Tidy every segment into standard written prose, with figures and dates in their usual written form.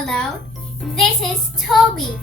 Hello, this is Toby.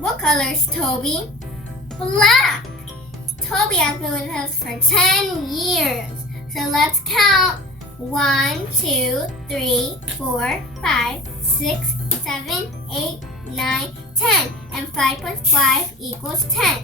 What color is Toby? Black. Toby has been with us for 10 years. So let's count. 1, 2, 3, 4, 5, 6, 7, 8, 9, 10. And 5 plus 5 equals 10.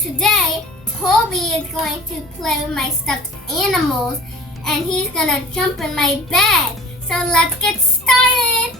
Today, Toby is going to play with my stuffed animals and he's gonna jump in my bed. So let's get started.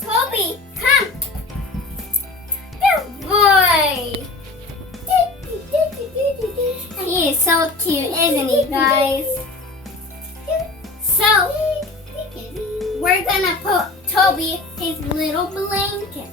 Toby, come. Good boy. He is so cute, isn't he, guys? So, we're gonna put Toby his little blanket.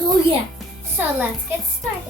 Oh yeah. So let's get started.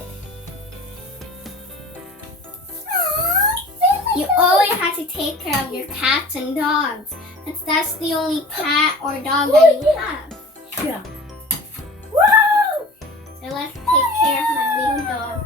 You always have to take care of your cats and dogs. Because that's the only cat or dog that you have. Yeah. Woo! So let's take care of my little dog.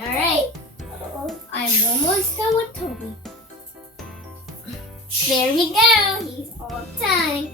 Alright. I'm almost done with Toby. There we go. He's all done.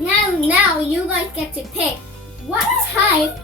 Now you guys get to pick what type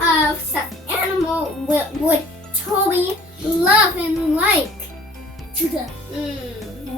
of stuffed animal would Toby love and like.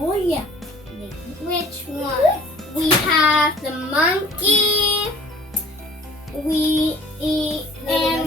Oh yeah. Which one? We have the monkey. We have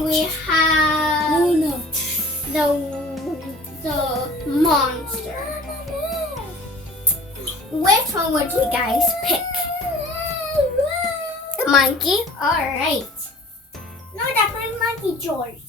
the monster. Which one would you guys pick? The monkey? Alright. No, that's my monkey George.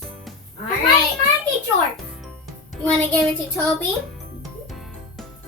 Alright. Monkey George. You want to give it to Toby?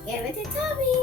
Give it to Toby.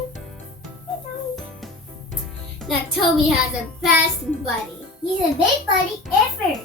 Now Toby has the best buddy. He's a big buddy ever.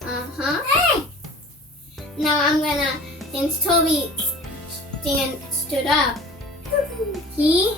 Uh-huh. Hey! Now since Toby stood up, he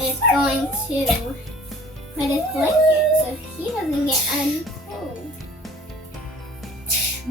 is going to put his blanket so he doesn't get uncold.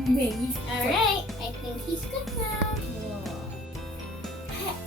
Me. Alright, I think he's good now.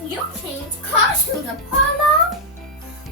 You changed costumes, Apollo?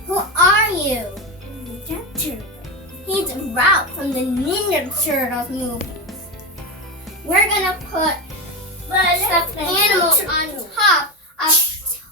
Who are you? He's Route from the Ninja Turtles movies. We're gonna put stuffed animals on top of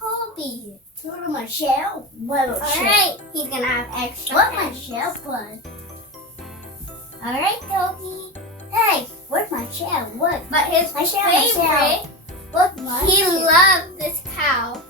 Toby. Turtle my shell. Alright, he's gonna have extra. What's my shell fun? Alright, Toby. Hey, where's my shell? What? But his My shell, favorite, What's my he shell? loves this cow.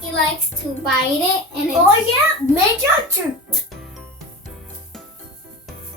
He likes to bite it and it's, Oh yeah, Major Turtle.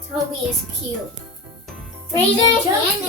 Toby is cute. Raise your hand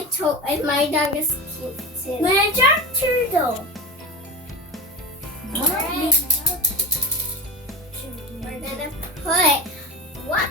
if my dog is cute too. Major Turtle. Alright. We're gonna put what?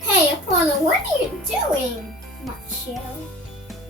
Hey Apollo, what are you doing? My shell.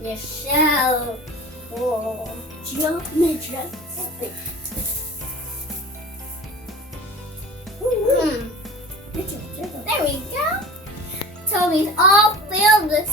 Your shell. Oh. Major. There we go. Toby's all filled with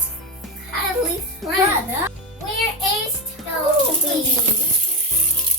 cuddly friends. Where is Toby?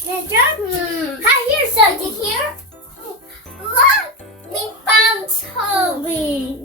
Hi, here's something here. Look, we found Toby.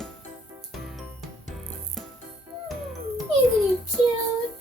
Isn't he cute?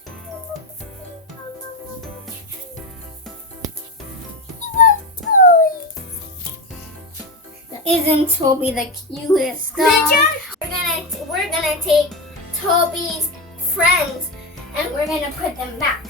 Isn't Toby the cutest dog? We're gonna take Toby's friends and we're gonna put them back.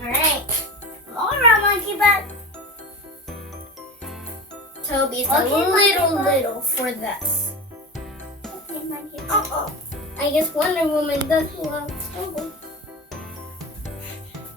Alright. Alright, monkey butt. Toby's Okay, a little for this. Okay, monkey butt. Uh-oh. I guess Wonder Woman does love Toby.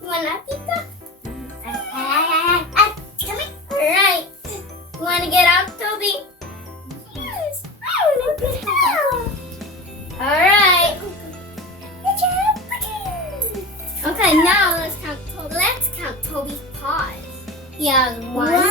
You want a pizza? Come here. Alright. You want to get out, Toby? Yes. I want to get out. Alright. Good job. Okay, now let's count Toby's paws. He has one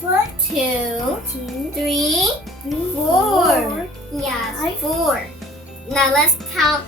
foot, two, 3, 4. He has 4. Now let's count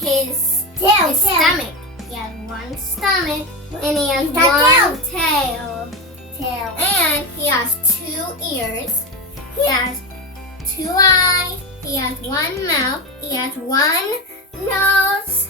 his stomach. He has one stomach and he has one tail. tail. And he has 2 ears. He has 2 eyes. He has 1 mouth. He has 1 nose.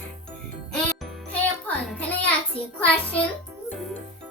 And hey Apollo, can I ask you a question?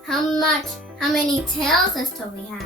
How many tails does Toby have?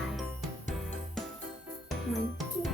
1, 2.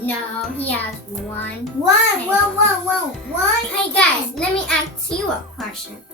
No, he has 1. One. Hey guys, let me ask you a question.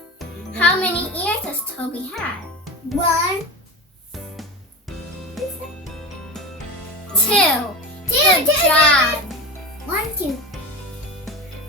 How many ears does Toby have? 1. 2. Good job. 1, 2.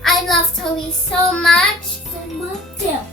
I love Toby so much. So much tail.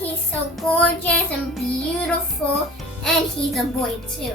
He's so gorgeous and beautiful, and he's a boy too.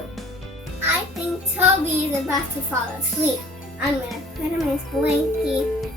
I think Toby is about to fall asleep. I'm gonna put him in his blanket.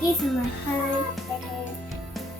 Give him a hug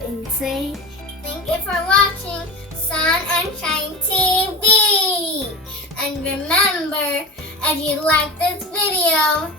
and say, thank you for watching Sun and Shine TV. And remember, if you like this video,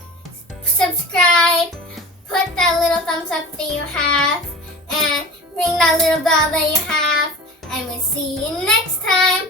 subscribe, put that little thumbs up that you have, and ring that little bell that you have. And we'll see you next time